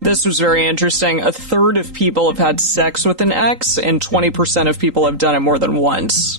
This was very interesting. A third of people have had sex with an ex, and 20% of people have done it more than once.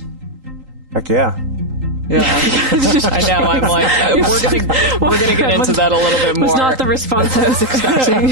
Heck yeah. Yeah, I know. I'm like, we're gonna get into that a little bit more. Was not the response I was expecting.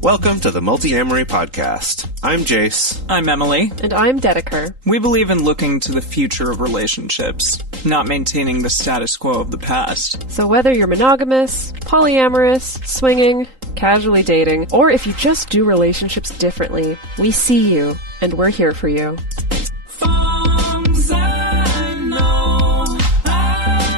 Welcome to the Multiamory podcast. I'm Jase. I'm Emily. And I'm Dedeker. We believe in looking to the future of relationships, not maintaining the status quo of the past. So whether you're monogamous, polyamorous, swinging, casually dating, or if you just do relationships differently, we see you, and we're here for you.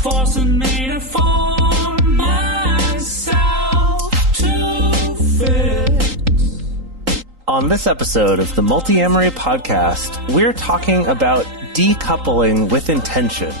Forcing me to form myself to fit. On this episode of the Multiamory podcast, we're talking about decoupling with intention.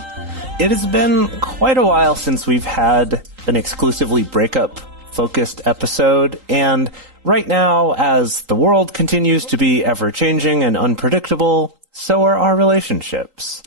It has been quite a while since we've had an exclusively breakup-focused episode, and right now, as the world continues to be ever-changing and unpredictable, so are our relationships.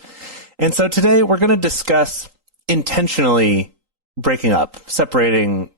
And so today we're going to discuss intentionally breaking up, separating,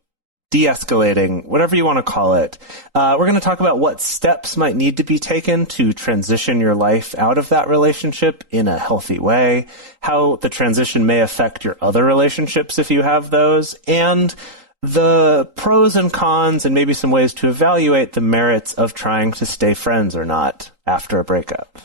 de-escalating, whatever you want to call it. We're going to talk about what steps might need to be taken to transition your life out of that relationship in a healthy way, how the transition may affect your other relationships if you have those, and the pros and cons and maybe some ways to evaluate the merits of trying to stay friends or not after a breakup.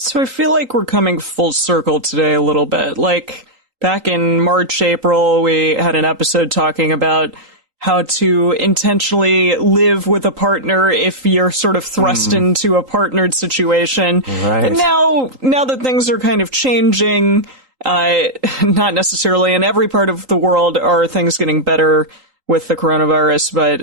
So I feel like we're coming full circle today a little bit. Like, back in March, April, we had an episode talking about how to intentionally live with a partner if you're sort of thrust into a partnered situation. Right. And now that things are kind of changing, not necessarily in every part of the world are things getting better with the coronavirus, but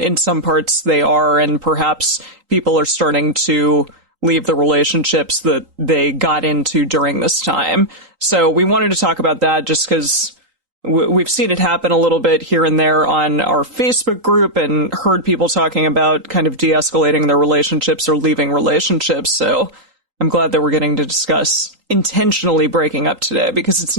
in some parts they are, and perhaps people are starting to leave the relationships that they got into during this time. So we wanted to talk about that just because we've seen it happen a little bit here and there on our Facebook group and heard people talking about kind of de-escalating their relationships or leaving relationships. So I'm glad that we're getting to discuss intentionally breaking up today, because it's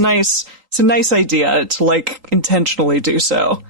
nice. It's a nice idea to like intentionally do so.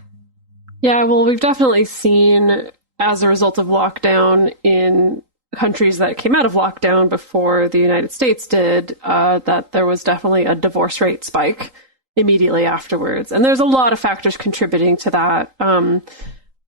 Yeah, well, we've definitely seen, as a result of lockdown in countries that came out of lockdown before the United States did, that there was definitely a divorce rate spike immediately afterwards. And there's a lot of factors contributing to that, not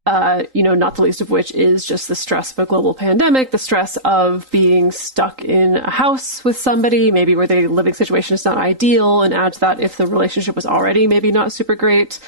the least of which is just the stress of a global pandemic, the stress of being stuck in a house with somebody, maybe where their living situation is not ideal, and add to that if the relationship was already maybe not super great,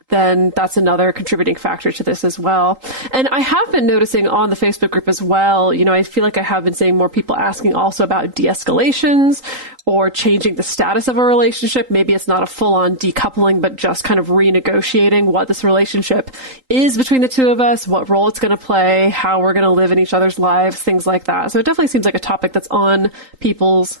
then that's another contributing factor to this as well. And I have been noticing on the Facebook group as well, I feel like I have been seeing more people asking also about de-escalations or changing the status of a relationship. Maybe it's not a full-on decoupling, but just kind of renegotiating what this relationship is between the two of us, what role it's going to play, how we're going to live in each other's lives, things like that. So it definitely seems like a topic that's on people's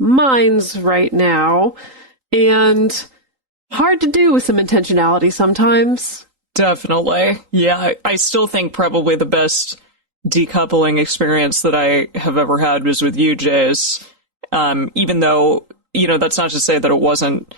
minds right now. And hard to do with some intentionality sometimes. Definitely. Yeah, I still think probably the best decoupling experience that I have ever had was with you, Jase. Even though, that's not to say that it wasn't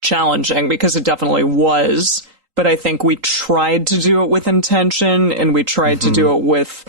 challenging, because it definitely was. But I think we tried to do it with intention, and we tried to do it with,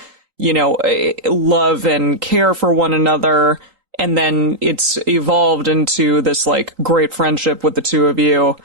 love and care for one another. And then it's evolved into this like great friendship with the two of you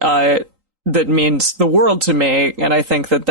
that means the world to me. And I think that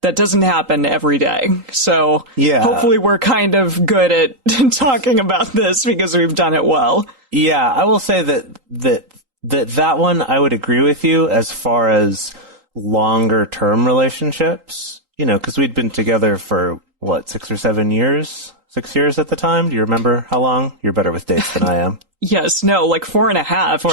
doesn't happen every day. So hopefully we're kind of good at talking about this because we've done it well. Yeah, I will say that one I would agree with you as far as longer term relationships, because we'd been together for 6 or 7 years? 6 years at the time? Do you remember how long? You're better with dates than I am. Yes, no, like 4.5, 4.5,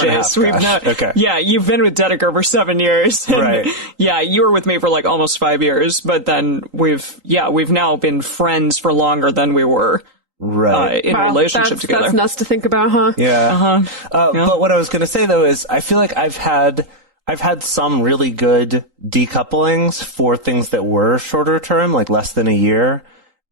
Jase. okay. Yeah, you've been with Dedeker for 7 years. Right. Yeah, you were with me for like almost 5 years, but then we've now been friends for longer than we were in a relationship together. That's nuts to think about, huh? Yeah. Yeah. But what I was going to say, though, is I feel like I've had some really good decouplings for things that were shorter term, like less than a year,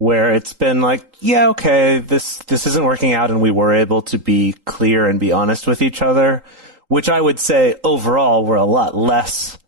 where it's been like, yeah, okay, this isn't working out, and we were able to be clear and be honest with each other. which I would say overall were a lot less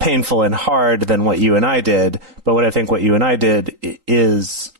painful and hard than what you and I did. But what I think what you and I did is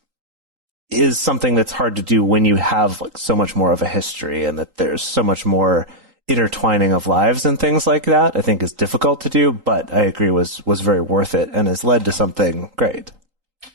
something that's hard to do when you have like so much more of a history and that there's so much more intertwining of lives and things like that. I think is difficult to do, but I agree was very worth it and has led to something great.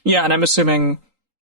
Yeah, and I'm assuming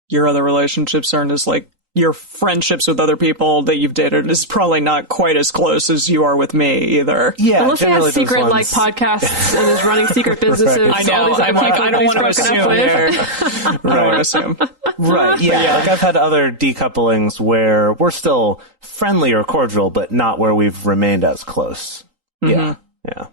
your other relationships aren't as like your friendships with other people that you've dated is probably not quite as close as you are with me either. Yeah, unless he has secret ones... like podcasts and is running secret businesses. I know. All these other people I don't want to assume here. I don't want to assume. Right. Yeah. Like I've had other decouplings where we're still friendly or cordial, but not where we've remained as close. Mm-hmm. Yeah. Yeah.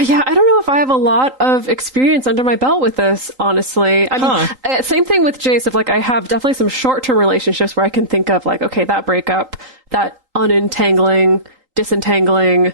Yeah, I don't know if I have a lot of experience under my belt with this, honestly. I mean, same thing with Jase, of like, I have definitely some short-term relationships where I can think of like, okay, that breakup, that unentangling, disentangling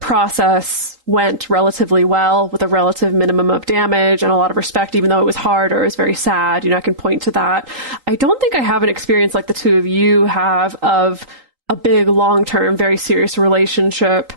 process went relatively well with a relative minimum of damage and a lot of respect, even though it was hard or it was very sad. You know, I can point to that. I don't think I have an experience like the two of you have of a big, long-term, very serious relationship,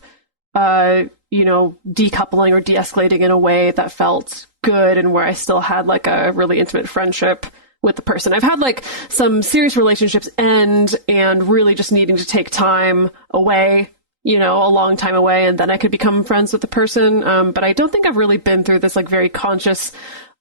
you know, decoupling or de-escalating in a way that felt good and where I still had like a really intimate friendship with the person. I've had like some serious relationships end and really just needing to take time away, you know, a long time away, and then I could become friends with the person. But I don't think I've really been through this like very conscious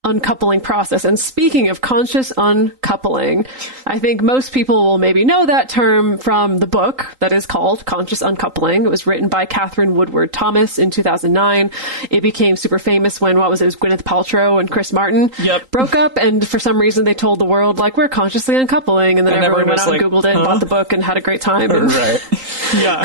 uncoupling process. And speaking of conscious uncoupling, I think most people will maybe know that term from the book that is called Conscious Uncoupling. It was written by Catherine Woodward Thomas in 2009. It became super famous when, it was Gwyneth Paltrow and Chris Martin broke up, and for some reason they told the world, like, we're consciously uncoupling, and then everyone went out and Googled it and bought the book and had a great time and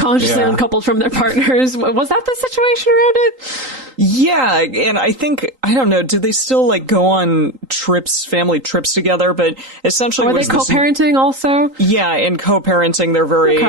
consciously uncoupled from their partners. Was that the situation around it? Yeah, and I think, I don't know, did they still like go on trips, family trips together? But essentially, were they co-parenting also? Yeah, and co-parenting, they're very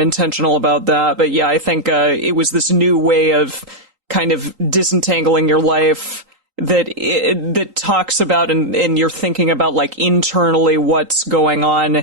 intentional about that. But yeah, I think it was this new way of kind of disentangling your life that talks about and you're thinking about like internally what's going on,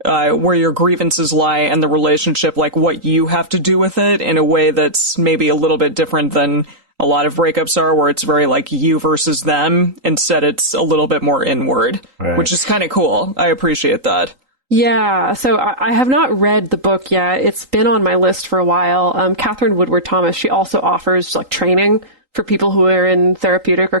where your grievances lie and the relationship, like what you have to do with it in a way that's maybe a little bit different than a lot of breakups are, where it's very like you versus them. Instead, it's a little bit more inward, which is kind of cool. I appreciate that. Yeah, so I have not read the book yet. It's been on my list for a while. Catherine Woodward Thomas, she also offers like training for people who are in therapeutic or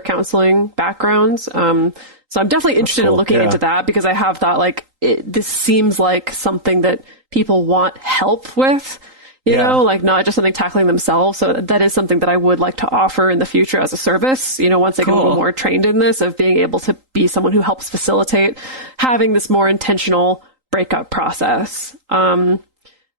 counseling backgrounds. So I'm definitely interested in looking into that, because I have thought like this seems like something that people want help with. You know, like not just something tackling themselves. So that is something that I would like to offer in the future as a service, you know, once I get a little more trained in this, of being able to be someone who helps facilitate having this more intentional breakup process. I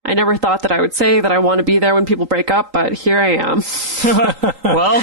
never thought that I would say that I want to be there when people break up, but here I am. Well,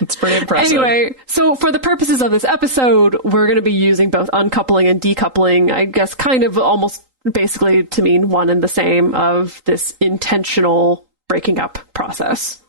it's pretty impressive. Anyway, so for the purposes of this episode, we're going to be using both uncoupling and decoupling, I guess kind of almost basically to mean one and the same, of this intentional breaking up process.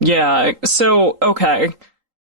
Yeah, so, okay.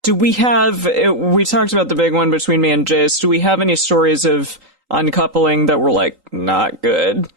Do we have, we talked about the big one between me and Jase, do we have any stories of uncoupling that were, like, not good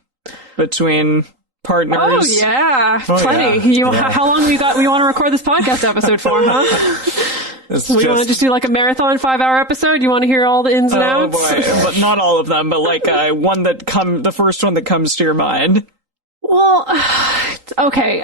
between partners? Oh, yeah, plenty. How long we want to record this podcast episode for, huh? You want to just do like a marathon 5-hour episode? You want to hear all the ins and outs? Oh boy, but not all of them, but like the first one that comes to your mind. Well, okay,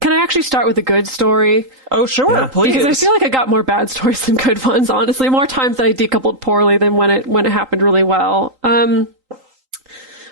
Can I actually start with a good story? Oh, sure, please. Because I feel like I got more bad stories than good ones, honestly. More times that I decoupled poorly than when it happened really well.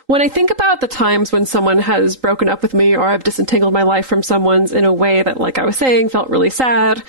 When I think about the times when someone has broken up with me, or I've disentangled my life from someone's in a way that, like I was saying, felt really sad,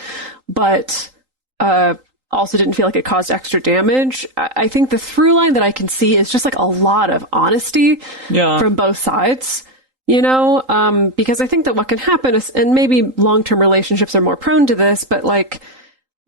but also didn't feel like it caused extra damage, I think the through line that I can see is just like a lot of honesty from both sides. You know, because I think that what can happen is, and maybe long-term relationships are more prone to this, but like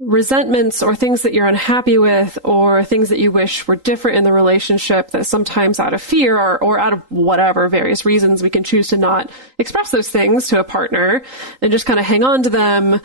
resentments or things that you're unhappy with or things that you wish were different in the relationship, that sometimes out of fear or out of whatever various reasons we can choose to not express those things to a partner and just kind of hang on to them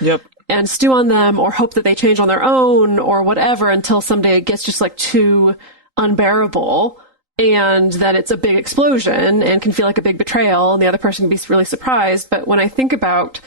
and stew on them or hope that they change on their own or whatever until someday it gets just like too unbearable. and then it's a big explosion and can feel like a big betrayal, and the other person can be really surprised. But when I think about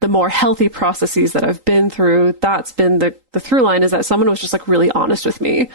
the more healthy processes that I've been through, that's been the through line, is that someone was just like really honest with me,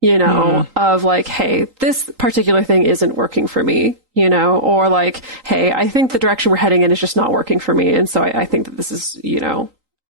you know, of like, hey, this particular thing isn't working for me, you know, or like, hey, I think the direction we're heading in is just not working for me. And so I think that this is, you know,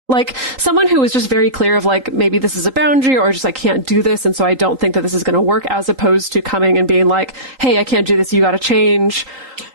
like someone who was just very clear of like, maybe this is a boundary, or just I can't do this. And so I don't think that this is going to work, as opposed to coming and being like, hey, I can't do this. You got to change,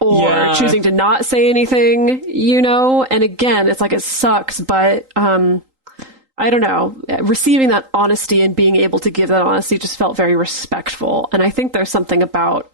or choosing to not say anything, you know? And again, it's like, it sucks, but, I don't know, receiving that honesty and being able to give that honesty just felt very respectful. And I think there's something about,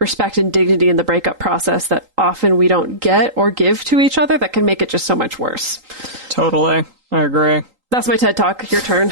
respect and dignity in the breakup process that often we don't get or give to each other, that can make it just so much worse. Totally. I agree. That's my TED Talk. Your turn.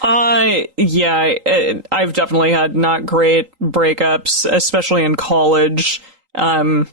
I've definitely had not great breakups, especially in college. And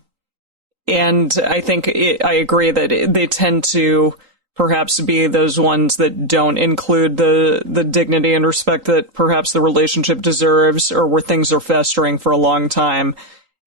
I think I agree that they tend to perhaps be those ones that don't include the dignity and respect that perhaps the relationship deserves, or where things are festering for a long time,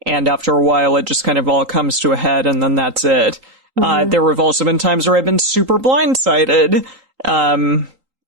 and after a while it just kind of all comes to a head, and then that's it. There have also been times where I've been super blindsided.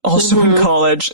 Also in college,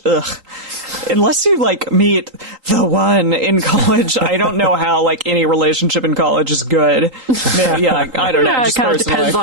unless you like meet the one in college, I don't know how like any relationship in college is good. Yeah, I don't know. It kind of depends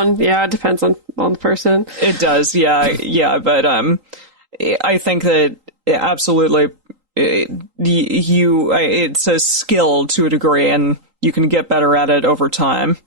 on the person. It does, yeah. But I think that absolutely, it's a skill to a degree, and you can get better at it over time.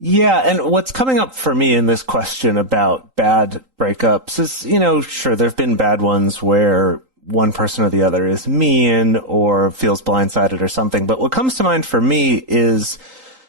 Yeah, and what's coming up for me in this question about bad breakups is, you know, sure, there have been bad ones where one person or the other is mean or feels blindsided or something. But what comes to mind for me is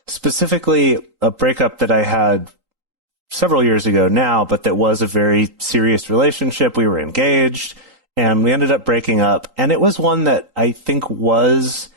specifically a breakup that I had several years ago now, but that was a very serious relationship. We were engaged, and we ended up breaking up. And it was one that I think was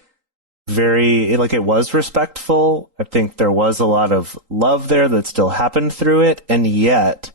it was respectful. I think there was a lot of love there that still happened through it. And yet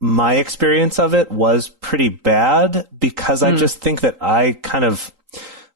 my experience of it was pretty bad, because I just think that I kind of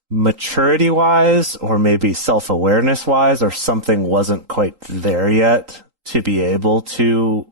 maturity wise, or maybe self-awareness wise, or something wasn't quite there yet to be able to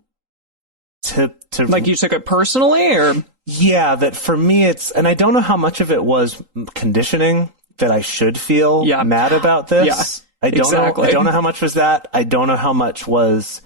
like, you took it personally, or? Yeah, that for me and I don't know how much of it was conditioning, that I should feel mad about this. Yeah, I don't know how much was that. I don't know how much was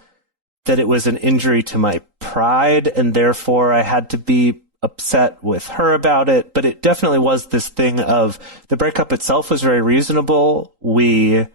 that it was an injury to my pride, and therefore I had to be upset with her about it. But it definitely was this thing of the breakup itself was very reasonable. We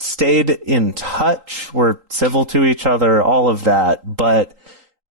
stayed in touch. We're civil to each other, all of that. But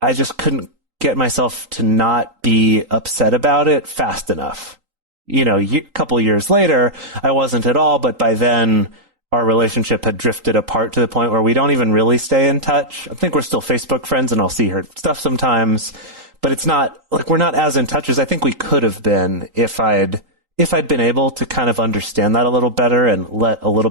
I just couldn't get myself to not be upset about it fast enough. You know, a couple of years later, I wasn't at all, but by then our relationship had drifted apart to the point where we don't even really stay in touch. I think we're still Facebook friends, and I'll see her stuff sometimes, but it's not like we're not as in touch as I think we could have been if I'd been able to kind of understand that a little better and let a little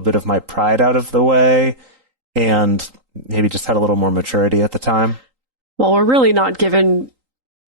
bit of my pride out of the way, and maybe just had a little more maturity at the time. Well, we're really not given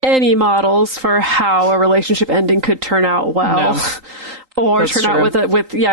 any models for how a relationship ending could turn out well. No. Or That's turn true. out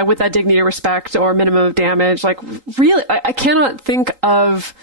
with that dignity, respect, or minimum of damage. Like, really, I can't think of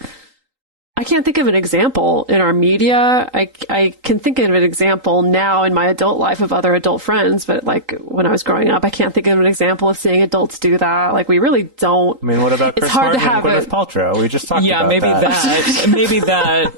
an example in our media. I can think of an example now in my adult life of other adult friends, but like when I was growing up, I can't think of an example of seeing adults do that. Like, we really don't. I mean, what about Chris Martin and Gwyneth Paltrow? We just talked about that. Maybe that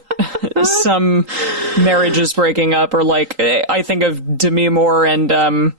some marriages breaking up, or like, I think of Demi Moore and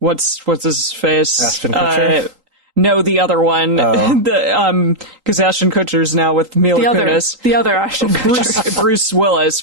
what's his face? Ashton Kutcher? No, the other one. Oh. Because Ashton Kutcher's now with Mila Kunis. The other Ashton Kutcher. Bruce Willis.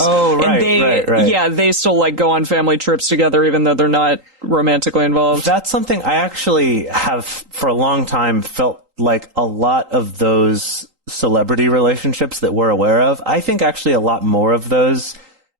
Oh, right, and right. Yeah, they still like go on family trips together, even though they're not romantically involved. That's something I actually have for a long time felt like a lot of those celebrity relationships that we're aware of. I think actually a lot more of those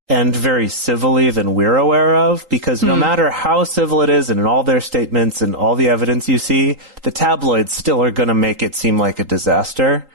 end very civilly than we're aware of, because no matter how civil it is, and in all their statements and all the evidence you see, the tabloids still are going to make it seem like a disaster.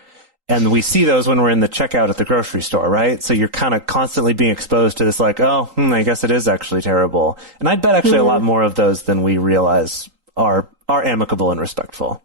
And we see those when we're in the checkout at the grocery store, right? So you're kind of constantly being exposed to this like, oh, I guess it is actually terrible. And I bet actually a lot more of those than we realize are amicable and respectful.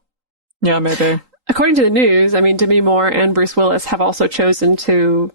Yeah, maybe. According to the news, I mean, Demi Moore and Bruce Willis have also chosen to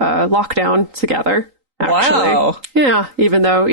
lock down together. Actually. Wow. Yeah, even though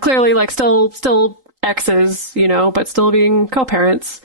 clearly like still exes, but still being co-parents.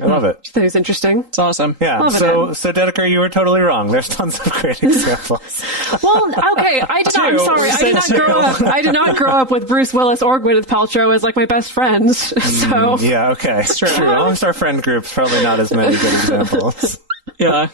I love it. I think it's interesting. It's awesome. Yeah. So Dedeker, you were totally wrong. There's tons of great examples. Well, okay, I'm sorry. I did not grow up with Bruce Willis or Gwyneth Paltrow as like my best friends. So Yeah. Okay. It's true. Amongst our friend groups, probably not as many good examples. Yeah.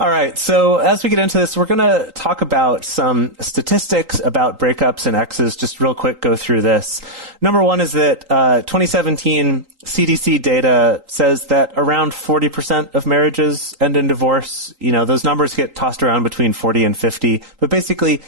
All right, so as we get into this, we're going to talk about some statistics about breakups and exes. Just real quick, go through this. Number one is that 2017 CDC data says that around 40% of marriages end in divorce. Those numbers get tossed around between 40 and 50, but basically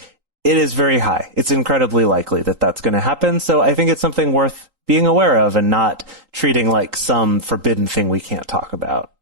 it is very high. It's incredibly likely that that's going to happen. So I think it's something worth being aware of and not treating like some forbidden thing we can't talk about.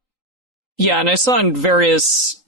Yeah, and I saw in various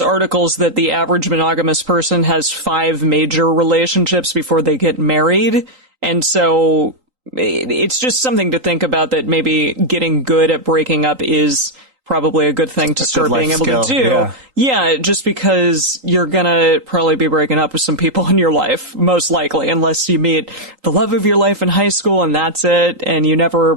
articles that the average monogamous person has 5 major relationships before they get married. And so it's just something to think about, that maybe getting good at breaking up is probably a good thing to start being able to do. Yeah, just because you're going to probably be breaking up with some people in your life, most likely, unless you meet the love of your life in high school and that's it, and you never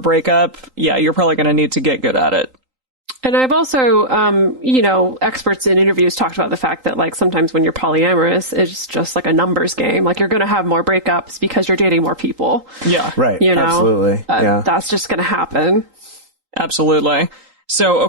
break up. Yeah, you're probably going to need to get good at it. And I've also, experts in interviews talked about the fact that, like, sometimes when you're polyamorous, it's just like a numbers game. Like, you're going to have more breakups because you're dating more people. Yeah. Right. Absolutely. That's just going to happen. Absolutely. So,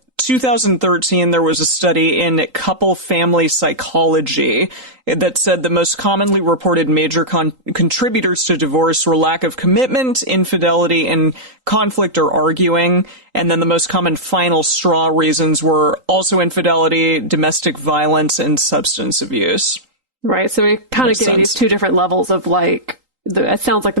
2013, there was a study in couple family psychology that said the most commonly reported major contributors to divorce were lack of commitment, infidelity, and conflict or arguing. And then the most common final straw reasons were also infidelity, domestic violence, and substance abuse. Right. So we're kind of getting these two different levels of like, it sounds like the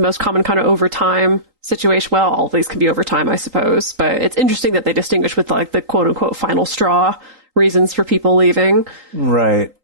most common kind of overtime situation. Well, all of these can be overtime, I suppose, but it's interesting that they distinguish with like the quote unquote final straw reasons for people leaving. Right.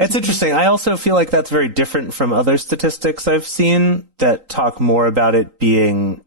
It's interesting. I also feel like that's very different from other statistics I've seen that talk more about it being,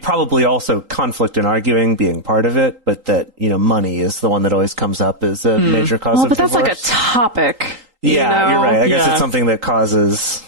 probably also conflict and arguing being part of it, but that, money is the one that always comes up as a major cause of but divorce. That's like a topic. Yeah, you're right. I guess it's something that causes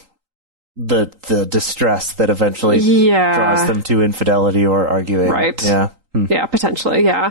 the distress that eventually draws them to infidelity or arguing. Right. Yeah. Yeah, potentially, yeah.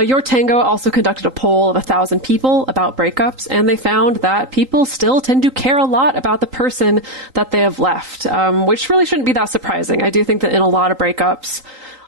Your Tango also conducted a poll of 1,000 people about breakups, and they found that people still tend to care a lot about the person that they have left, which really shouldn't be that surprising. I do think that in a lot of breakups,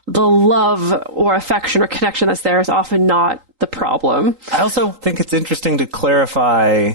the love or affection or connection that's there is often not the problem. I also think it's interesting to clarify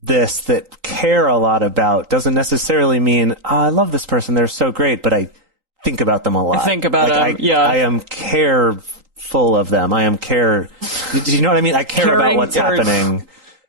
this, that care a lot about doesn't necessarily mean, I love this person, they're so great, but I think about them a lot. I think about them, I am careful of them. I am do you know what I mean? I care about what's happening.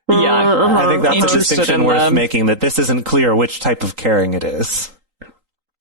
Yeah. I think that's a distinction worth them. making, that this isn't clear which type of caring it is.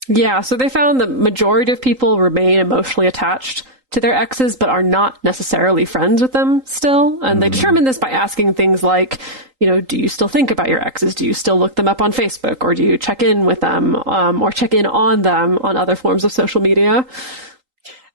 Yeah, so they found the majority of people remain emotionally attached to their exes, but are not necessarily friends with them still. And they determined this by asking things like, do you still think about your exes? Do you still look them up on Facebook? Or do you check in with them or check in on them on other forms of social media?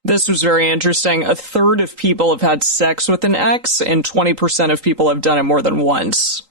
This was very interesting. 1/3 of people have had sex with an ex, and 20% of people have done it more than once.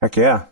Heck yeah.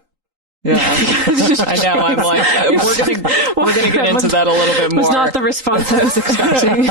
Yeah, I know. I'm like, we're gonna get into that a little bit more. Was not the response I was expecting.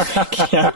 Yeah.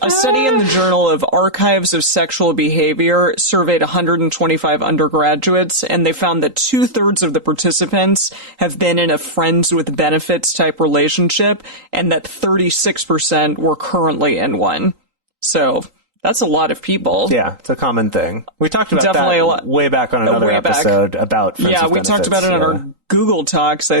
A study in the Journal of Archives of Sexual Behavior surveyed 125 undergraduates, and they found that 2/3 of the participants have been in a friends with benefits type relationship, and that 36% were currently in one. So that's a lot of people. Yeah, it's a common thing. We talked about Definitely that way back on another episode about friends with we benefits. talked about it on our Google Talks, I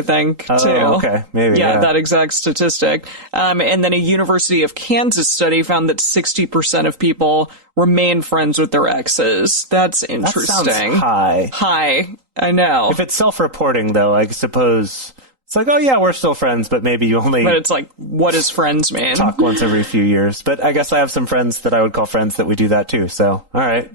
think, too. Oh, okay. Maybe, yeah. That exact statistic. And then a University of Kansas study found that 60% of people remain friends with their exes. That's interesting. That sounds high. High, I know. If it's self-reporting, though, I suppose It's like, oh yeah, we're still friends, but maybe you only But it's like, what does friends mean? talk once every few years. But I guess I have some friends that I would call friends that we do that too. So, all right.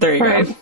There you Right. go.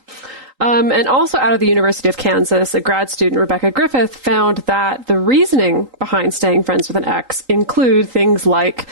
And also out of the University of Kansas, a grad student, Rebecca Griffith, found that the reasoning behind staying friends with an ex include things like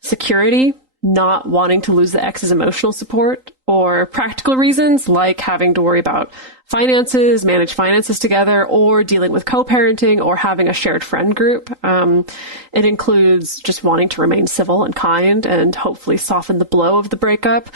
security, not wanting to lose the ex's emotional support, or practical reasons like having to worry about finances, manage finances together, or dealing with co-parenting or having a shared friend group. It includes just wanting to remain civil and kind and hopefully soften the blow of the breakup.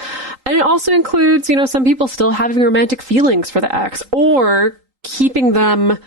And it also includes, some people still having romantic feelings for the ex or keeping them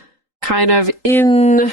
kind of in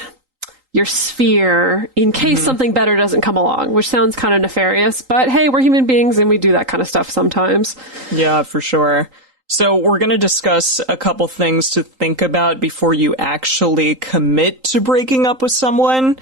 your sphere in case something better doesn't come along, which sounds kind of nefarious, but hey, we're human beings and we do that kind of stuff sometimes. Yeah, for sure. So we're going to discuss a couple things to think about before you actually commit to breaking up with someone,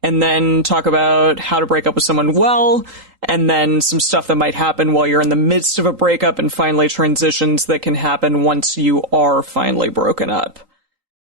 and then talk about how to break up with someone well, and then some stuff that might happen while you're in the midst of a breakup, and finally transitions that can happen once you are finally broken up.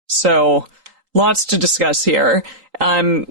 So lots to discuss here. And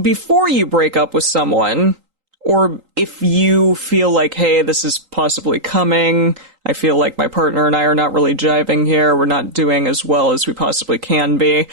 before you break up with someone, or if you feel like, hey, this is possibly coming, I feel like my partner and I are not really jiving here, we're not doing as well as we possibly can be,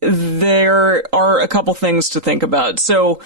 there are a couple things to think about. So,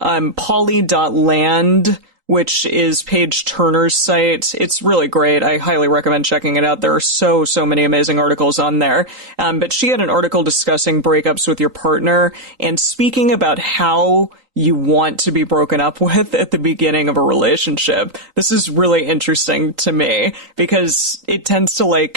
poly.land, which is Paige Turner's site. It's really great. I highly recommend checking it out. There are so many amazing articles on there. But she had an article discussing breakups with your partner and speaking about how you want to be broken up with at the beginning of a relationship. This is really interesting to me because it tends to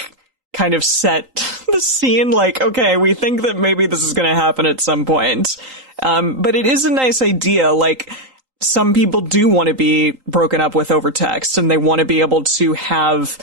kind of set the scene like, okay, we think that maybe this is going to happen at some point. But it is a nice idea. Some people do want to be broken up with over text, and they want to be able to have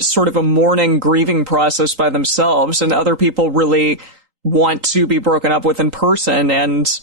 sort of a mourning, grieving process by themselves, and other people really want to be broken up with in person and,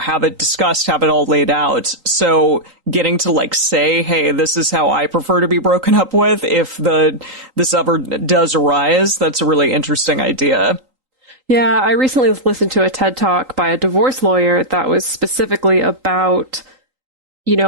have it discussed, have it all laid out. So getting to say, hey, this is how I prefer to be broken up with if this ever does arise, that's a really interesting idea. Yeah, I recently listened to a TED Talk by a divorce lawyer that was specifically about,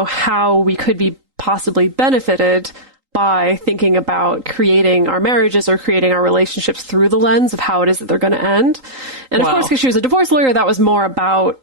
how we could be possibly benefited by thinking about creating our marriages or creating our relationships through the lens of how it is that they're going to end. And of course, because she was a divorce lawyer, that was more about,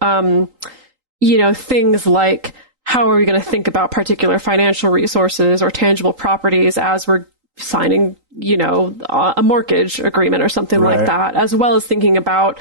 things like how are we going to think about particular financial resources or tangible properties as we're signing, a mortgage agreement or something like that, as well as thinking about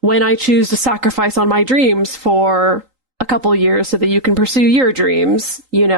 when I choose to sacrifice on my dreams for a couple of years so that you can pursue your dreams, am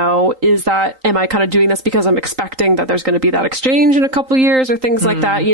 I kind of doing this because I'm expecting that there's going to be that exchange in a couple of years or things like that,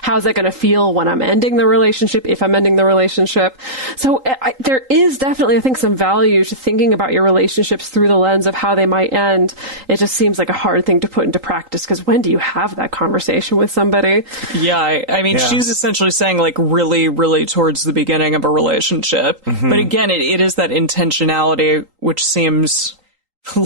how's that going to feel when I'm ending the relationship, if I'm ending the relationship? So there is definitely, I think, some value to thinking about your relationships through the lens of how they might end. It just seems like a hard thing to put into practice because when do you have that conversation with somebody? Yeah, I mean, she's essentially saying really, really towards the beginning of a relationship. Mm-hmm. But again, it is that intentionality, which seems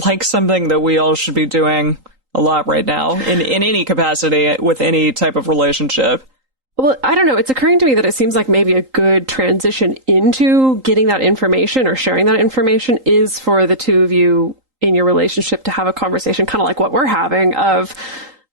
like something that we all should be doing a lot right now in any capacity with any type of relationship. Well, I don't know. It's occurring to me that it seems like maybe a good transition into getting that information or sharing that information is for the two of you in your relationship to have a conversation, kind of like what we're having, of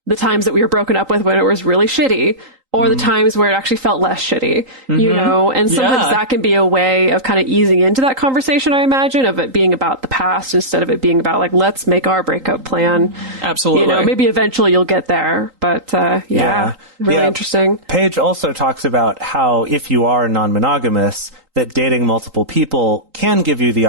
the times that we were broken up with when it was really shitty, or the times where it actually felt less shitty, and sometimes that can be a way of kind of easing into that conversation, I imagine, of it being about the past instead of it being about let's make our breakup plan. Absolutely. Maybe eventually you'll get there, but really interesting. Paige also talks about how if you are non-monogamous, that dating multiple people can give you the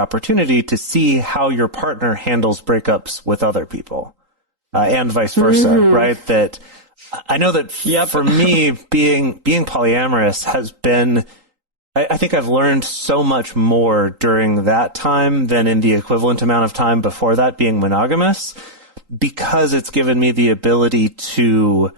opportunity to see how your partner handles breakups with other people, and vice versa, right? That I know that for me, being polyamorous has been, I think I've learned so much more during that time than in the equivalent amount of time before that being monogamous, because it's given me the ability to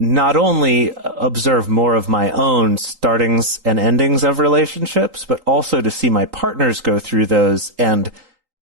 not only observe more of my own startings and endings of relationships, but also to see my partners go through those. And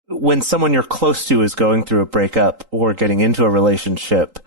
when someone you're close to is going through a breakup or getting into a relationship,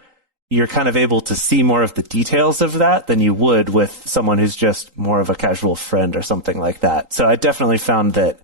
you're kind of able to see more of the details of that than you would with someone who's just more of a casual friend or something like that. So I definitely found that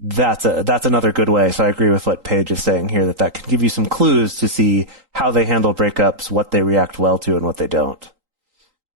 that's another good way. So I agree with what Paige is saying here, that can give you some clues to see how they handle breakups, what they react well to and what they don't.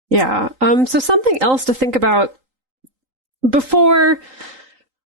Yeah. So something else to think about before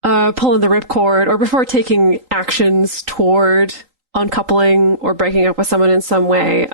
pulling the ripcord or before taking actions toward uncoupling or breaking up with someone in some way,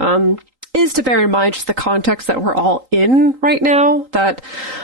is to bear in mind just the context that we're all in right now, that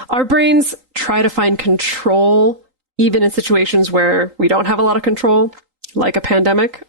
our brains try to find control even in situations where we don't have a lot of control, like a pandemic.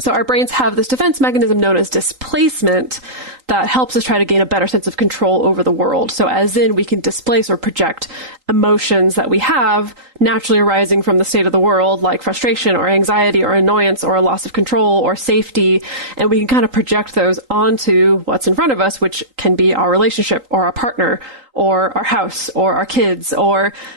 So our brains have this defense mechanism known as displacement that helps us try to gain a better sense of control over the world. So as in, we can displace or project emotions that we have naturally arising from the state of the world, like frustration or anxiety or annoyance or a loss of control or safety. And we can kind of project those onto what's in front of us, which can be our relationship or our partner or our house or our kids or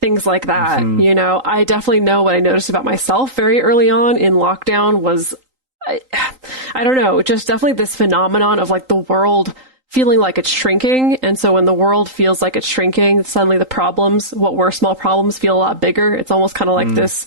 things like that. Mm-hmm. You know, I definitely know what I noticed about myself very early on in lockdown was I don't know, just definitely this phenomenon of like the world feeling like it's shrinking. And so when the world feels like it's shrinking, suddenly the problems, what were small problems, feel a lot bigger. It's almost kind of like this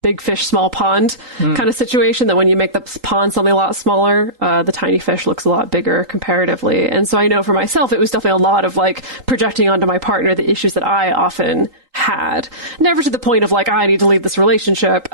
big fish, small pond kind of situation, that when you make the pond something a lot smaller, the tiny fish looks a lot bigger comparatively. And so I know for myself, it was definitely a lot of like projecting onto my partner the issues that I often had. Never to the point of like, I need to leave this relationship.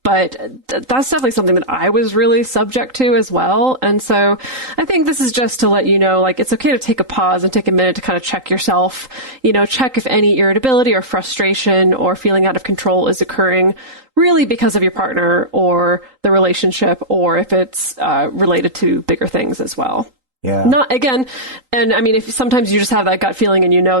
But that's definitely something that I was really subject to as well. And so I think this is just to let you know, like, it's okay to take a pause and take a minute to kind of check yourself, you know, check if any irritability or frustration or feeling out of control is occurring really because of your partner or the relationship, or if it's related to bigger things as well. Yeah. Not again, and I mean, if sometimes you just have that gut feeling and you know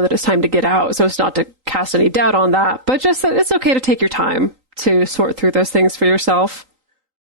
that it's time to get out, so it's not to cast any doubt on that, but just that it's okay to take your time to sort through those things for yourself.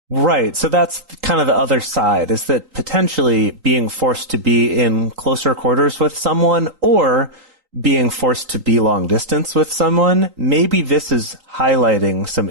Right. So that's kind of the other side, is that potentially being forced to be in closer quarters with someone or being forced to be long distance with someone, maybe this is highlighting some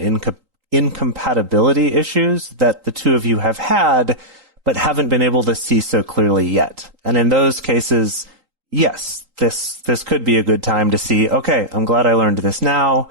incompatibility issues that the two of you have had, but haven't been able to see so clearly yet. And in those cases, yes, this could be a good time to see, okay, I'm glad I learned this now,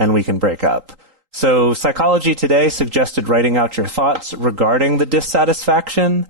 and we can break up. So Psychology Today suggested writing out your thoughts regarding the dissatisfaction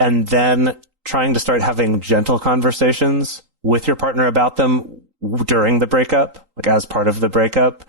and then trying to start having gentle conversations with your partner about them during the breakup, like as part of the breakup,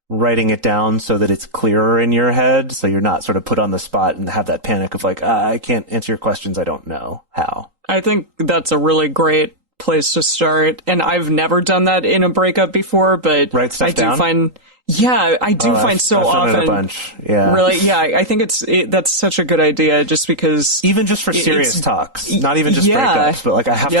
writing it down so that it's clearer in your head, so you're not sort of put on the spot and have that panic of like, I can't answer your questions, I don't know how. I think that's a really great place to start, and I've never done that in a breakup before, but write stuff I do down? find... Yeah, I do find so I've done often. It a bunch. Yeah. Really, yeah, I think that's such a good idea, just because even just for serious talks, not even just breakups, but like I have to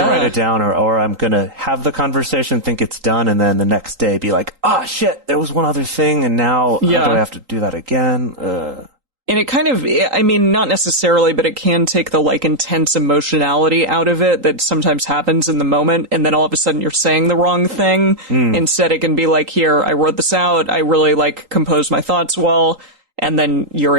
write it down, or I'm gonna have the conversation, think it's done, and then the next day be like, oh shit, there was one other thing, and now how do I have to do that again? And it kind of, I mean, not necessarily, but it can take the, like, intense emotionality out of it that sometimes happens in the moment, and then all of a sudden you're saying the wrong thing. Instead, it can be like, here, I wrote this out, I really, like, composed my thoughts well, and then you're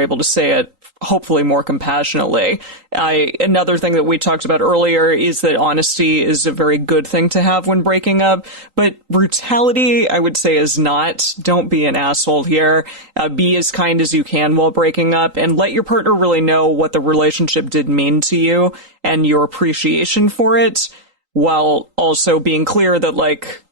able to say it, hopefully more compassionately. Another thing that we talked about earlier is that honesty is a very good thing to have when breaking up, but brutality, I would say, is not. Don't be an asshole here. Be as kind as you can while breaking up, and let your partner really know what the relationship did mean to you and your appreciation for it, while also being clear that, like,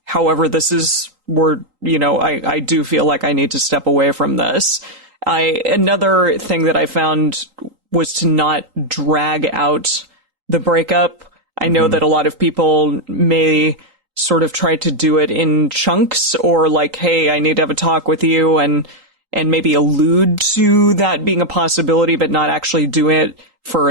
however this is, I do feel like I need to step away from this. Another thing that I found was to not drag out the breakup. I know that a lot of people may sort of try to do it in chunks, or like, hey, I need to have a talk with you, and maybe allude to that being a possibility, but not actually do it for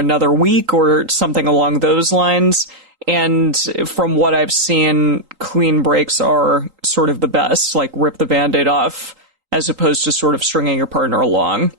another week or something along those lines. And from what I've seen, clean breaks are sort of the best, like rip the Band-Aid off, as opposed to sort of stringing your partner along.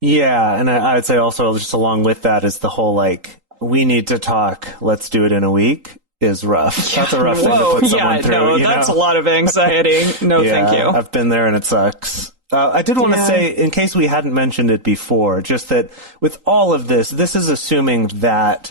Yeah, and I would say also just along with that is the whole, like, we need to talk, let's do it in a week, is rough. That's a rough thing to put someone through. No, that's a lot of anxiety. No, thank you. I've been there and it sucks. I did want to say, in case we hadn't mentioned it before, just that with all of this, this is assuming that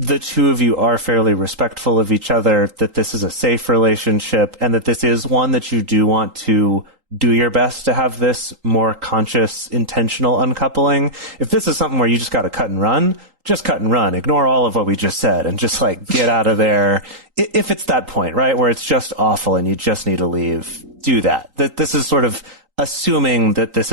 the two of you are fairly respectful of each other, that this is a safe relationship, and that this is one that you do want to do your best to have this more conscious, intentional uncoupling. If this is something where you just got to cut and run, just cut and run. Ignore all of what we just said and just like get out of there. If it's that point, right, where it's just awful and you just need to leave, do that. That this is sort of assuming that this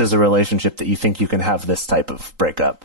is a relationship that you think you can have this type of breakup.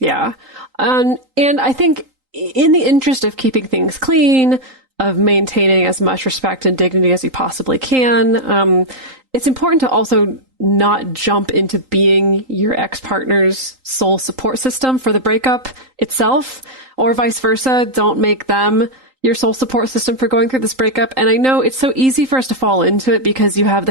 Yeah. And I think in the interest of keeping things clean, of maintaining as much respect and dignity as you possibly can, it's important to also not jump into being your ex-partner's sole support system for the breakup itself, or vice versa. Don't make them your sole support system for going through this breakup. And I know it's so easy for us to fall into it because you have the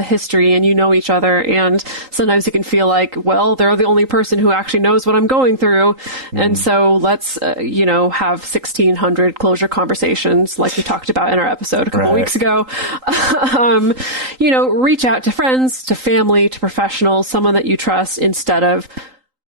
history and you know each other, and sometimes it can feel like, well, they're the only person who actually knows what I'm going through. And so let's, have 1,600 closure conversations like we talked about in our episode a couple weeks ago. Reach out to friends, to family, to professionals, someone that you trust, instead of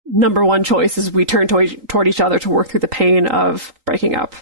number one choice is we turn toward each other to work through the pain of breaking up.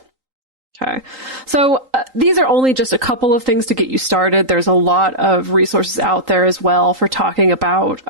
Okay. So these are only just a couple of things to get you started. There's a lot of resources out there as well for talking about,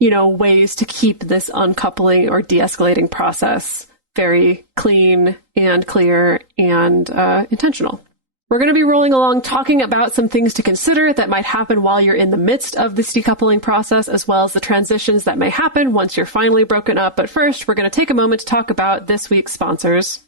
ways to keep this uncoupling or de-escalating process very clean and clear and intentional. We're going to be rolling along talking about some things to consider that might happen while you're in the midst of this decoupling process, as well as the transitions that may happen once you're finally broken up. But first, we're going to take a moment to talk about this week's sponsors.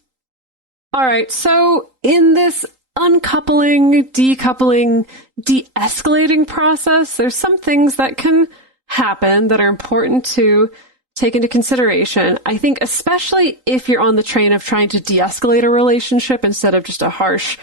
All right, so in this uncoupling, decoupling, de-escalating process, there's some things that can happen that are important to take into consideration. I think especially if you're on the train of trying to de-escalate a relationship instead of just a harsh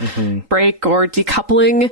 break or decoupling,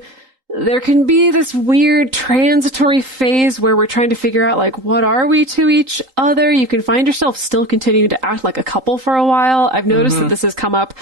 there can be this weird transitory phase where we're trying to figure out, like, what are we to each other? You can find yourself still continuing to act like a couple for a while. I've noticed that this has come up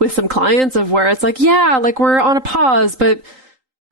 with some clients of where it's like, yeah, like we're on a pause, but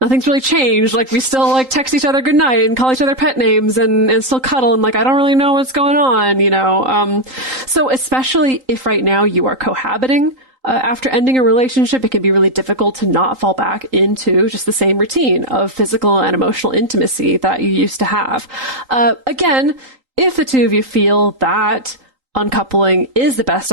nothing's really changed. Like we still like text each other goodnight and call each other pet names and still cuddle. And like, I don't really know what's going on, So especially if right now you are cohabiting, after ending a relationship, it can be really difficult to not fall back into just the same routine of physical and emotional intimacy that you used to have. Again, if the two of you feel that uncoupling is the best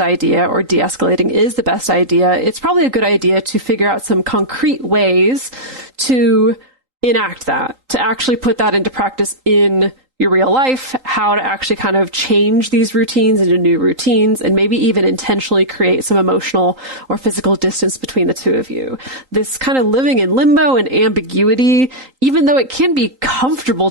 idea or de-escalating is the best idea, it's probably a good idea to figure out some concrete ways to enact that, to actually put that into practice in your real life, how to actually kind of change these routines into new routines, and maybe even intentionally create some emotional or physical distance between the two of you. This kind of living in limbo and ambiguity, even though it can be comfortable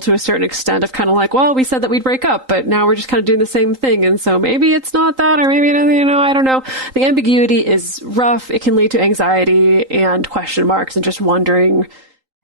to a certain extent of kind of like, well, we said that we'd break up, but now we're just kind of doing the same thing. And so maybe it's not that, or maybe it is, I don't know. The ambiguity is rough. It can lead to anxiety and question marks and just wondering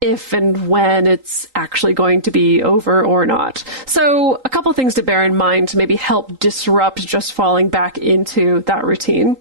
if and when it's actually going to be over or not. So a couple things to bear in mind to maybe help disrupt just falling back into that routine.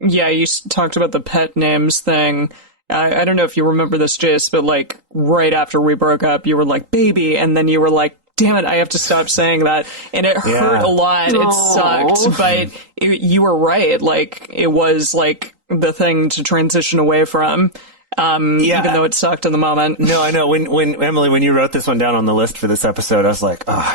Yeah, you talked about the pet names thing. I don't know if you remember this, Jase, but like right after we broke up, you were like, baby, and then you were like, damn it, I have to stop saying that. And it hurt a lot. It sucked. But you were right. Like, it was like the thing to transition away from. Even though it sucked in the moment. No, I know. When Emily, when you wrote this one down on the list for this episode, I was like, oh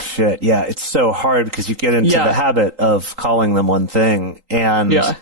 shit, yeah, it's so hard because you get into the habit of calling them one thing. And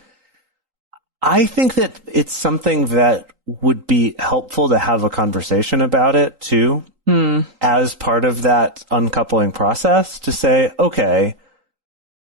I think that it's something that would be helpful to have a conversation about it too, as part of that uncoupling process, to say, okay,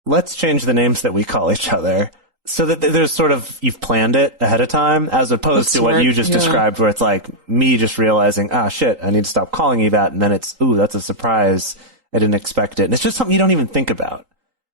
let's change the names that we call each other. So that there's sort of, you've planned it ahead of time, as opposed to what you just described, where it's like me just realizing, shit, I need to stop calling you that. And then it's, ooh, that's a surprise. I didn't expect it. And it's just something you don't even think about.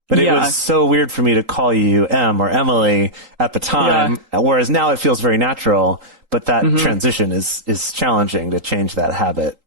But it was so weird for me to call you Em or Emily at the time, whereas now it feels very natural. But that transition is challenging to change that habit.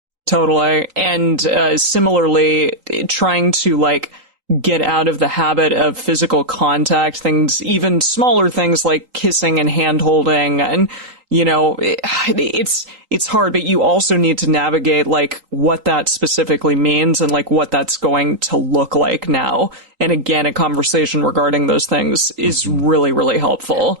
Totally. And similarly, trying to like get out of the habit of physical contact, things, even smaller things like kissing and hand holding. And, it's hard, but you also need to navigate like what that specifically means and like what that's going to look like now. And again, a conversation regarding those things is really, really helpful.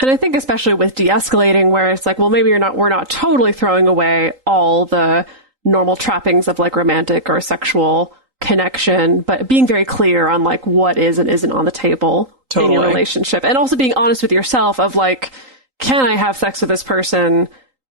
And I think especially with de-escalating, where it's like, well, maybe we're not totally throwing away all the normal trappings of like romantic or sexual connection, but being very clear on like what is and isn't on the table in your relationship. And also being honest with yourself of like, can I have sex with this person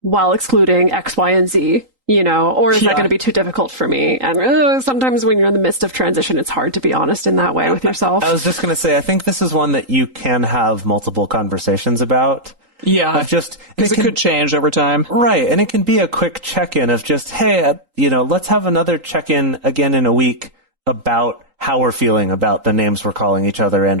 while excluding X, Y, and Z? Or is that going to be too difficult for me? And sometimes when you're in the midst of transition, it's hard to be honest in that way with yourself. I was just going to say, I think this is one that you can have multiple conversations about. Yeah, because it could change over time. Right, and it can be a quick check-in of just, hey, let's have another check-in again in a week about how we're feeling about the names we're calling each other and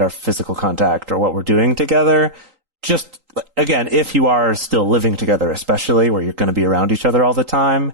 our physical contact or what we're doing together. Just, again, if you are still living together, especially where you're going to be around each other all the time,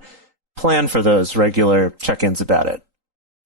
plan for those regular check-ins about it.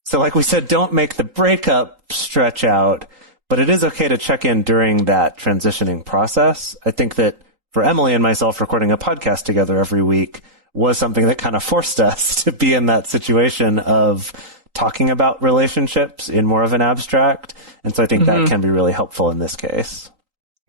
So like we said, don't make the breakup stretch out, but it is okay to check in during that transitioning process. I think that for Emily and myself, recording a podcast together every week was something that kind of forced us to be in that situation of talking about relationships in more of an abstract. And so I think that can be really helpful in this case.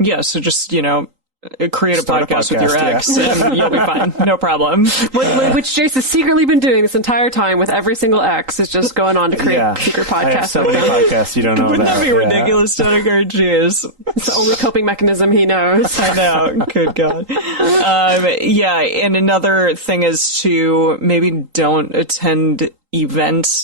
Yeah, so just, create a podcast with your ex, and you'll be fine. No problem. Which Jase has secretly been doing this entire time with every single ex, is just going on to create secret podcasts. I have so many podcasts you don't know Wouldn't about. Wouldn't that be ridiculous, Dedeker? Jeez. It's the only coping mechanism he knows. I know. Good God. And another thing is to maybe don't attend events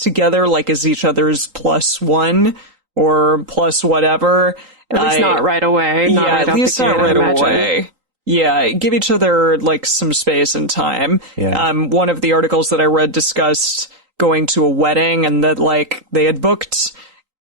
together, like as each other's plus one or plus whatever. At least not right away. At least not right away. Yeah, give each other like some space and time. Yeah. One of the articles that I read discussed going to a wedding and that like they had booked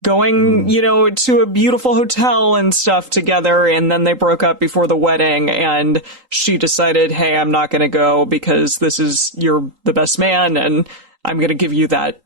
going, to a beautiful hotel and stuff together, and then they broke up before the wedding, and she decided, hey, I'm not going to go because you're the best man, and I'm going to give you that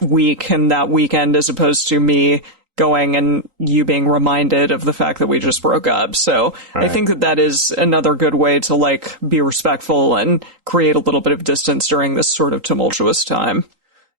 week and that weekend as opposed to me going and you being reminded of the fact that we just broke up. So right. I think that is another good way to like be respectful and create a little bit of distance during this sort of tumultuous time.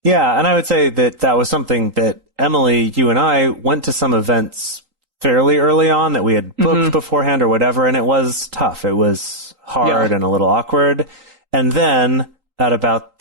Yeah, and I would say that was something that Emily, you and I went to some events fairly early on that we had booked beforehand or whatever, and it was tough. It was hard and a little awkward. And then at about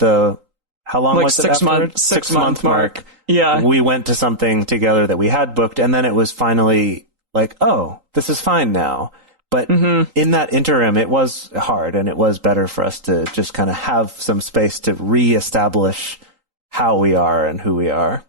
how long was it? 6 month mark. Yeah. We went to something together that we had booked, and then it was finally like, oh, this is fine now. But in that interim, it was hard, and it was better for us to just kind of have some space to reestablish how we are and who we are.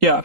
Yeah.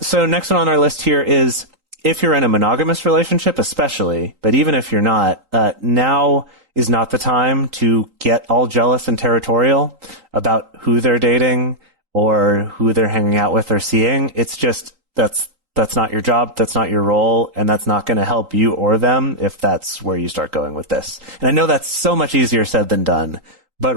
So next one on our list here is if you're in a monogamous relationship, especially, but even if you're not, now is not the time to get all jealous and territorial about who they're dating or who they're hanging out with or seeing. It's just, that's not your job, that's not your role, and that's not going to help you or them if that's where you start going with this. And I know that's so much easier said than done, but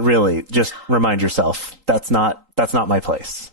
really, just remind yourself, that's not my place.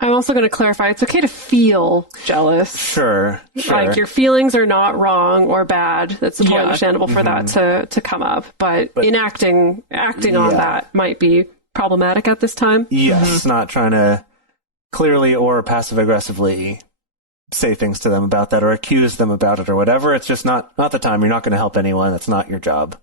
I'm also going to clarify, it's okay to feel jealous. Sure. Like, your feelings are not wrong or bad. That's totally understandable for that to come up. But acting on that might be problematic at this time. Yes, not trying to clearly or passive-aggressively say things to them about that or accuse them about it or whatever. It's just not the time. You're not going to help anyone. It's not your job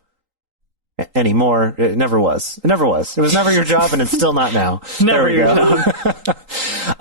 anymore. It never was. It never was. It was never your job, and it's still not now. Never your job.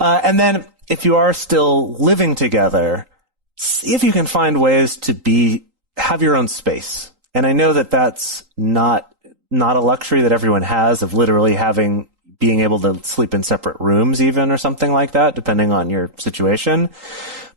And then if you are still living together, see if you can find ways to have your own space. And I know that that's not a luxury that everyone has, of literally being able to sleep in separate rooms even or something like that, depending on your situation.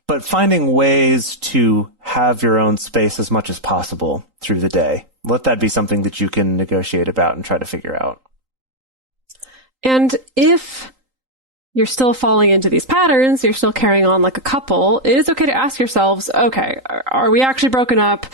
But finding ways to have your own space as much as possible through the day. Let that be something that you can negotiate about and try to figure out. And if you're still falling into these patterns, you're still carrying on like a couple, it is okay to ask yourselves, okay, are we actually broken up?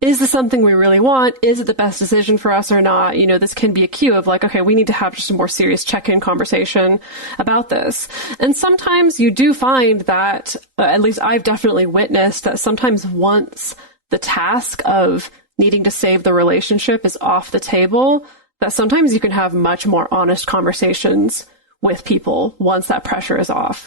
Is this something we really want? Is it the best decision for us or not? This can be a cue of like, okay, we need to have just a more serious check-in conversation about this. And sometimes you do find that, at least I've definitely witnessed that sometimes once the task of needing to save the relationship is off the table, that sometimes you can have much more honest conversations with people once that pressure is off.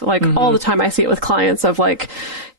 Like all the time I see it with clients of like,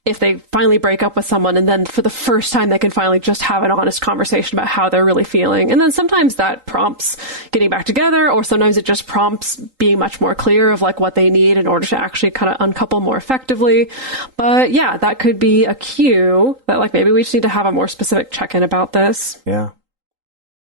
if they finally break up with someone and then for the first time they can finally just have an honest conversation about how they're really feeling. And then sometimes that prompts getting back together, or sometimes it just prompts being much more clear of like what they need in order to actually kind of uncouple more effectively. But yeah, that could be a cue that like maybe we just need to have a more specific check-in about this. Yeah.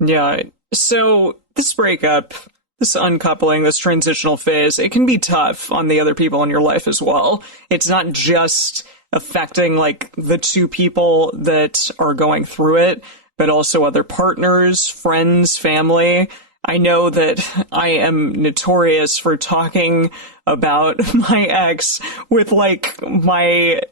Yeah. So this breakup, this uncoupling, this transitional phase, it can be tough on the other people in your life as well. It's not just affecting like the two people that are going through it, but also other partners, friends, family. I know that I am notorious for talking about my ex with like my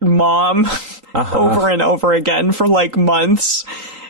mom over and over again for like months.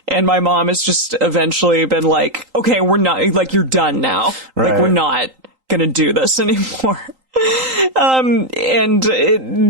And my mom has just eventually been like, okay, we're not, like, you're done now. Right. Like, we're not going to do this anymore.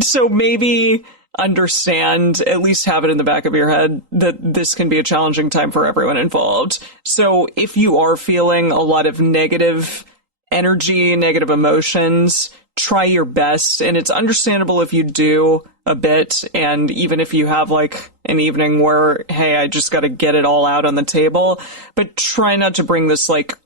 So maybe understand, at least have it in the back of your head, that this can be a challenging time for everyone involved. So if you are feeling a lot of negative energy, negative emotions, try your best. And it's understandable if you do a bit. And even if you have like an evening where, hey, I just got to get it all out on the table, but try not to bring this like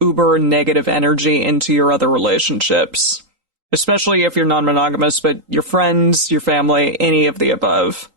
uber negative energy into your other relationships, especially if you're non-monogamous, but your friends, your family, any of the above.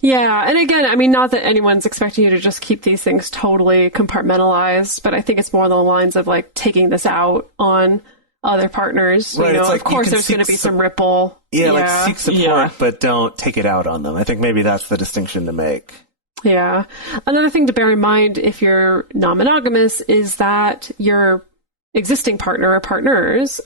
Yeah. And again, I mean, not that anyone's expecting you to just keep these things totally compartmentalized, but I think it's more along the lines of like taking this out on other partners. Right, You know, like of course, you can there's going to be seek some ripple. Yeah, like seek support, Yeah. but don't take it out on them. I think maybe that's the distinction to make. Yeah. Another thing to bear in mind if you're non-monogamous is that your existing partner or partners,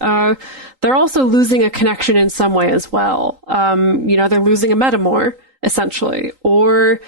they're also losing a connection in some way as well. They're losing a metamor, essentially. Or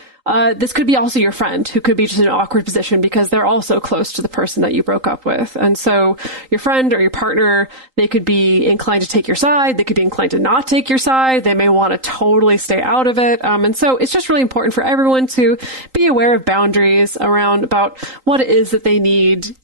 this could be also your friend who could be just in an awkward position because they're also close to the person that you broke up with. And so your friend or your partner, they could be inclined to take your side. They could be inclined to not take your side. They may want to totally stay out of it. And so it's just really important for everyone to be aware of boundaries around about what it is that they need,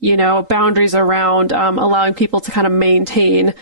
boundaries around allowing people to kind of maintain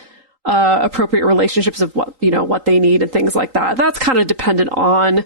appropriate relationships of what they need and things like that. That's kind of dependent on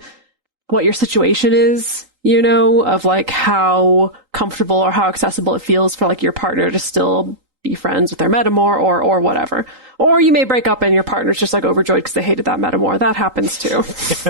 what your situation is, of like how comfortable or how accessible it feels for like your partner to still be friends with their metamor or whatever. Or you may break up and your partner's just like overjoyed because they hated that metamor. That happens too.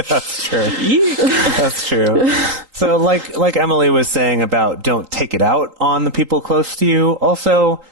That's true. That's true. So like Emily was saying about don't take it out on the people close to you. Also,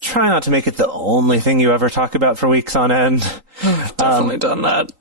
try not to make it the only thing you ever talk about for weeks on end. I've definitely done that.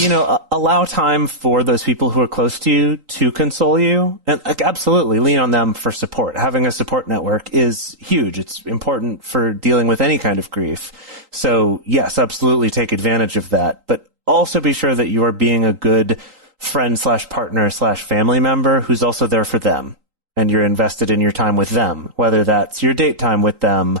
Allow time for those people who are close to you to console you. And absolutely lean on them for support. Having a support network is huge. It's important for dealing with any kind of grief. So yes, absolutely take advantage of that. But also be sure that you are being a good friend/partner/family member who's also there for them. And you're invested in your time with them, whether that's your date time with them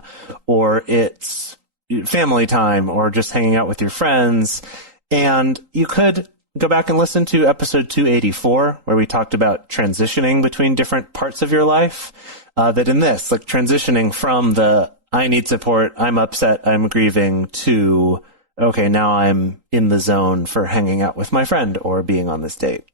or it's family time or just hanging out with your friends. And you could go back and listen to episode 284, where we talked about transitioning between different parts of your life. That in this, like transitioning from the I need support, I'm upset, I'm grieving, to okay, now I'm in the zone for hanging out with my friend or being on this date.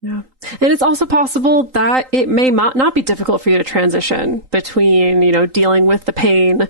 Yeah. And it's also possible that it may not be difficult for you to transition between, dealing with the pain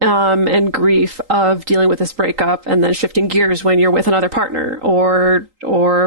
and grief of dealing with this breakup and then shifting gears when you're with another partner or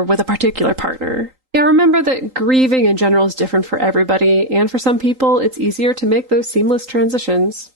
with a particular partner. And remember that grieving in general is different for everybody. And for some people, it's easier to make those seamless transitions.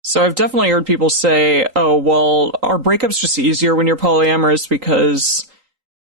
So I've definitely heard people say, oh, well, are breakups just easier when you're polyamorous because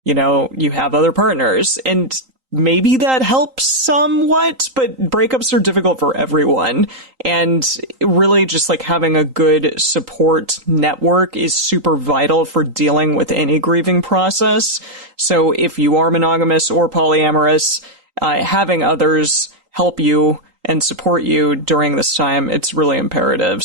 you have other partners, and maybe that helps somewhat, but breakups are difficult for everyone. And really just like having a good support network is super vital for dealing with any grieving process. So if you are monogamous or polyamorous, having others help you and support you during this time, it's really imperative.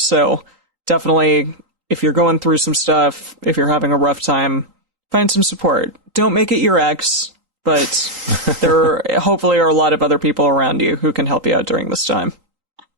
So definitely, if you're going through some stuff, if you're having a rough time, find some support. Don't make it your ex. but there hopefully are a lot of other people around you who can help you out during this time.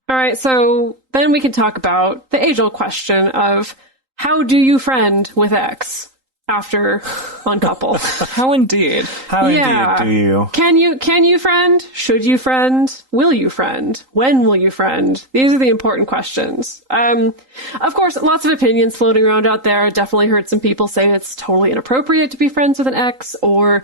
All right, so then we can talk about the age-old question of how do you friend with X after uncouple? How indeed. How indeed do you? Can you friend? Should you friend? Will you friend? When will you friend? These are the important questions. Of course, lots of opinions floating around out there. Definitely heard some people say it's totally inappropriate to be friends with an ex, or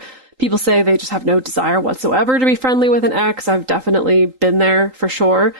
people say they just have no desire whatsoever to be friendly with an ex. I've definitely been there for sure.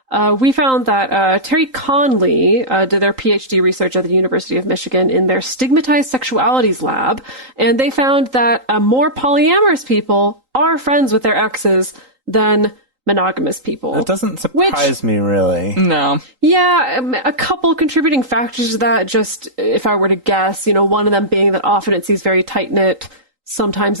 We found that Terry Conley did their PhD research at the University of Michigan in their stigmatized sexualities lab, and they found that more polyamorous people are friends with their exes than monogamous people. That doesn't surprise me, really. No. Yeah, a couple contributing factors to that, just if I were to guess, one of them being that often it's these very tight-knit, sometimes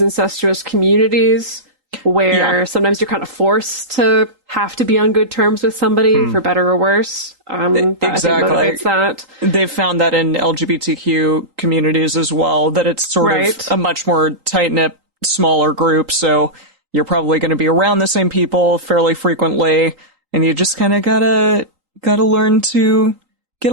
incestuous communities, where sometimes you're kind of forced to have to be on good terms with somebody, for better or worse. Exactly. I think motivates that. They've found that in LGBTQ communities as well, that it's sort of a much more tight-knit, smaller group, so you're probably going to be around the same people fairly frequently, and you just kind of gotta learn to get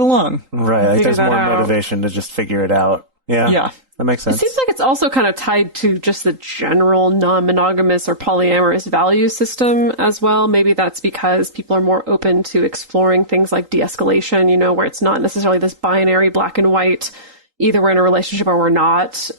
along. Right, like there's more motivation to just figure it out. Yeah. That makes sense. It seems like it's also kind of tied to just the general non-monogamous or polyamorous value system as well. Maybe that's because people are more open to exploring things like de-escalation, where it's not necessarily this binary black and white, either we're in a relationship or we're not,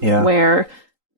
where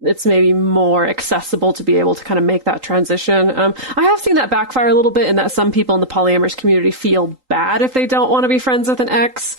it's maybe more accessible to be able to kind of make that transition. I have seen that backfire a little bit in that some people in the polyamorous community feel bad if they don't want to be friends with an ex.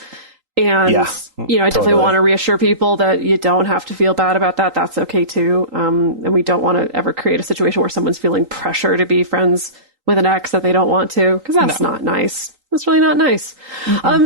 And, I definitely want to reassure people that you don't have to feel bad about that. That's okay, too. And we don't want to ever create a situation where someone's feeling pressure to be friends with an ex that they don't want to, because that's not nice. That's really not nice.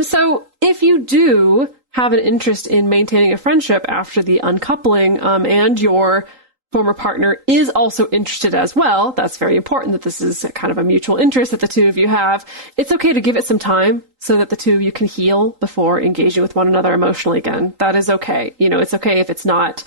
So if you do have an interest in maintaining a friendship after the uncoupling, and your former partner is also interested as well, that's very important that this is kind of a mutual interest that the two of you have. It's okay to give it some time so that the two of you can heal before engaging with one another emotionally again. That is okay. It's okay if it's not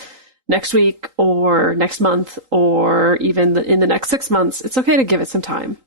next week or next month or even in the next 6 months. It's okay to give it some time.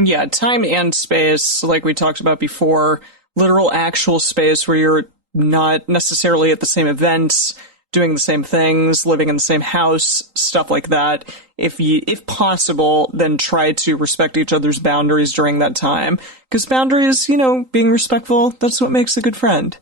Yeah, time and space, like we talked about before, literal actual space where you're not necessarily at the same events, doing the same things, living in the same house, stuff like that. If possible, then try to respect each other's boundaries during that time. Because boundaries, being respectful, that's what makes a good friend.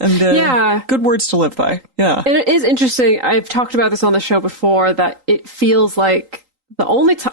And good words to live by. Yeah. And it is interesting. I've talked about this on the show before, that it feels like the only time,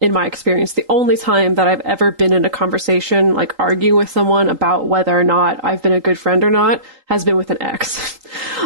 in my experience, the only time that I've ever been in a conversation, like arguing with someone about whether or not I've been a good friend or not, has been with an ex.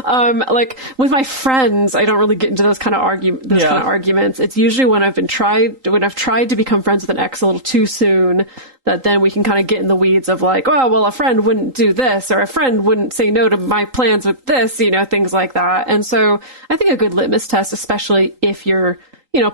Like with my friends, I don't really get into those kind of arguments. It's usually when I've tried to become friends with an ex a little too soon, that then we can kind of get in the weeds of like, oh, well, a friend wouldn't do this, or a friend wouldn't say no to my plans with this, things like that. And so I think a good litmus test, especially if you're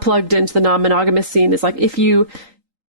plugged into the non-monogamous scene, is like if you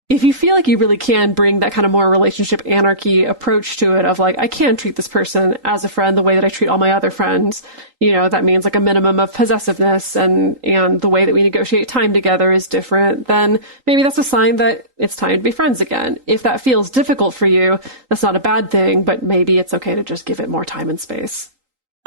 feel like you really can bring that kind of more relationship anarchy approach to it, of like, I can treat this person as a friend the way that I treat all my other friends, that means like a minimum of possessiveness, and the way that we negotiate time together is different, then maybe that's a sign that it's time to be friends again. If that feels difficult for you, that's not a bad thing, but maybe it's okay to just give it more time and space.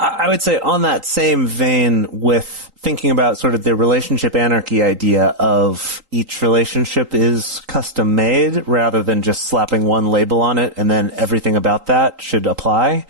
I would say on that same vein, with thinking about sort of the relationship anarchy idea of each relationship is custom made rather than just slapping one label on it and then everything about that should apply,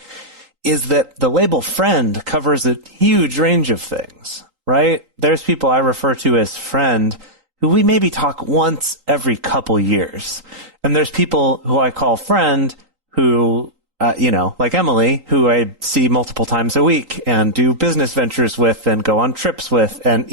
is that the label friend covers a huge range of things, right? There's people I refer to as friend who we maybe talk once every couple years. And there's people who I call friend who like Emily, who I see multiple times a week and do business ventures with and go on trips with. And,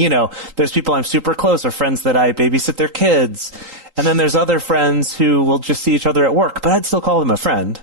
there's people I'm super close, or friends that I babysit their kids. And then there's other friends who will just see each other at work, but I'd still call them a friend.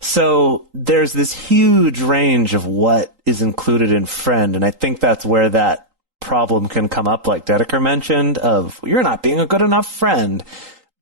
So there's this huge range of what is included in friend. And I think that's where that problem can come up, like Dedeker mentioned, of you're not being a good enough friend.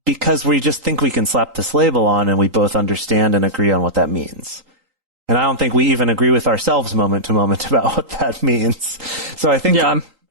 Because we just think we can slap this label on and we both understand and agree on what that means. And I don't think we even agree with ourselves moment to moment about what that means. So I think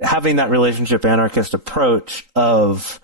having that relationship anarchist approach of,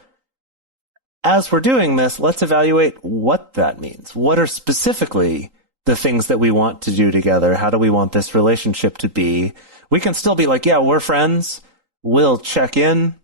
as we're doing this, let's evaluate what that means. What are specifically the things that we want to do together? How do we want this relationship to be? We can still be like, yeah, we're friends. We'll check in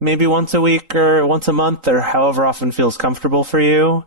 maybe once a week or once a month or however often feels comfortable for you.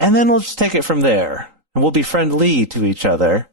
And then we'll just take it from there. And we'll be friendly to each other.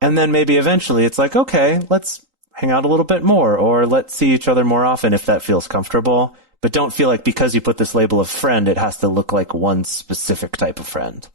And then maybe eventually it's like, okay, let's hang out a little bit more, or let's see each other more often if that feels comfortable. But don't feel like because you put this label of friend, it has to look like one specific type of friend.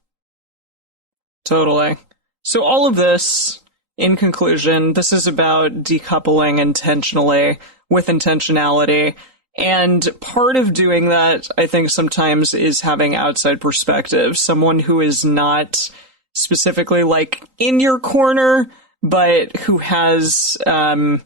Totally. So all of this, in conclusion, this is about decoupling intentionally with intentionality. And part of doing that, I think, sometimes is having outside perspective, someone who is not specifically like in your corner, but who has an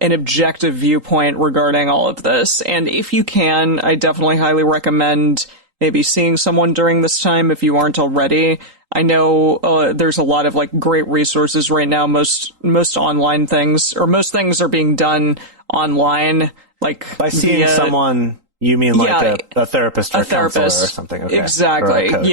objective viewpoint regarding all of this. And if you can, I definitely highly recommend maybe seeing someone during this time if you aren't already. I know there's a lot of like great resources right now. Most online things, or most things, are being done online. Like by seeing someone, you mean like a therapist or a counselor or something? Okay. Exactly. Or a coach.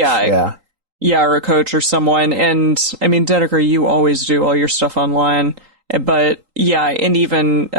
Yeah, or a coach or someone. And I mean, Dedeker, you always do all your stuff online. But yeah, and even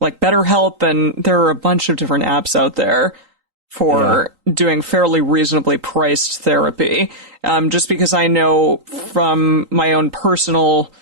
like BetterHelp, and there are a bunch of different apps out there for doing fairly reasonably priced therapy. Just because I know from my own personal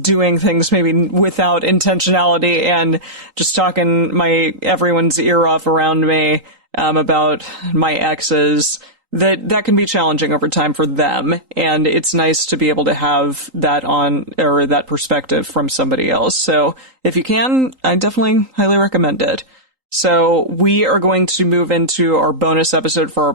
doing things maybe without intentionality and just talking everyone's ear off around me about my exes, that can be challenging over time for them. And it's nice to be able to have that that perspective from somebody else. So if you can, I definitely highly recommend it. So we are going to move into our bonus episode for our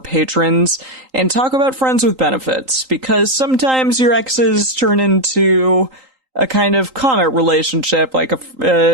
patrons and talk about friends with benefits, because sometimes your exes turn into a kind of comet relationship, like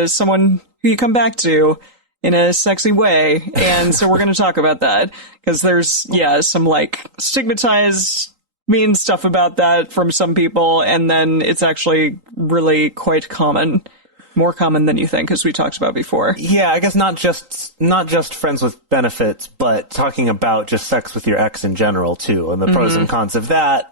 someone who you come back to in a sexy way. And so we're going to talk about that, because there's, some like stigmatized, mean stuff about that from some people. And then it's actually really quite common. More common than you think, as we talked about before. Yeah, I guess not just friends with benefits, but talking about just sex with your ex in general, too, and the pros and cons of that,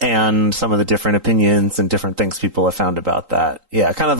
and some of the different opinions and different things people have found about that. Yeah, kind of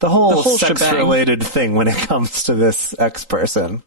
the whole sex-related thing when it comes to this ex person.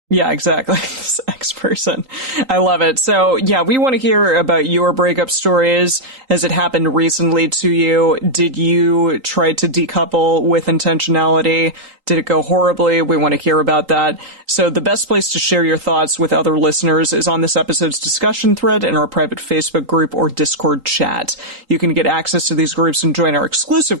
Yeah, exactly. This ex-person. I love it. So, yeah, we want to hear about your breakup stories. Has it happened recently to you? Did you try to decouple with intentionality? Did it go horribly? We want to hear about that. So the best place to share your thoughts with other listeners is on this episode's discussion thread in our private Facebook group or Discord chat. You can get access to these groups and join our exclusive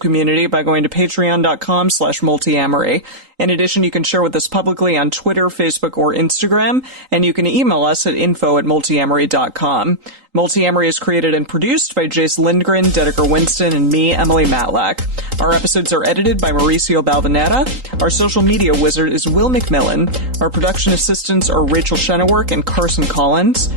community by going to patreon.com/multiamory. In addition, you can share with us publicly on Twitter, Facebook, or Instagram, and you can email us at info@multiamory.com. Multiamory is created and produced by Jase, Lindgren, Dedeker, Winston, and me, Emily Matlack. Our episodes are edited by Mauricio Balvanera. Our social media wizard is Will McMillan. Our production assistants are Rachel Shennework and Carson Collins.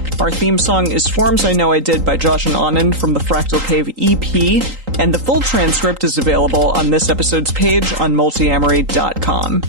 Our theme song is Forms I Know I Did by Josh and Anand from the Fractal Cave EP. And the full transcript is available on this episode's page on multiamory.com.